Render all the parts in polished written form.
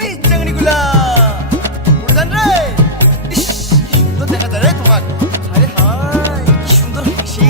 ওই চাংড়িগুলা উড়ে যান রে। ইস, কি সুন্দর দেখা যায় রে তোমার। আরে হায়, কি সুন্দর হাসি।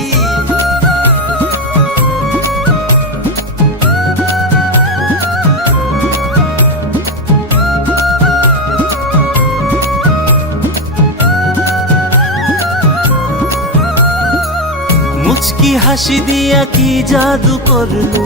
মুচকি হাসি দিয়া কি জাদু করলু,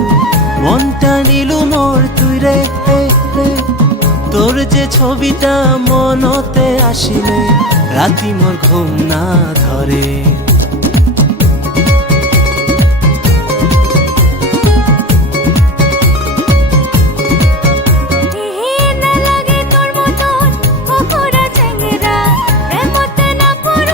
মনটা নিলু মোর তুই রে। তোর যে ছবিটা মনতে আসিলে রাতি মোর ঘুম না ধরে।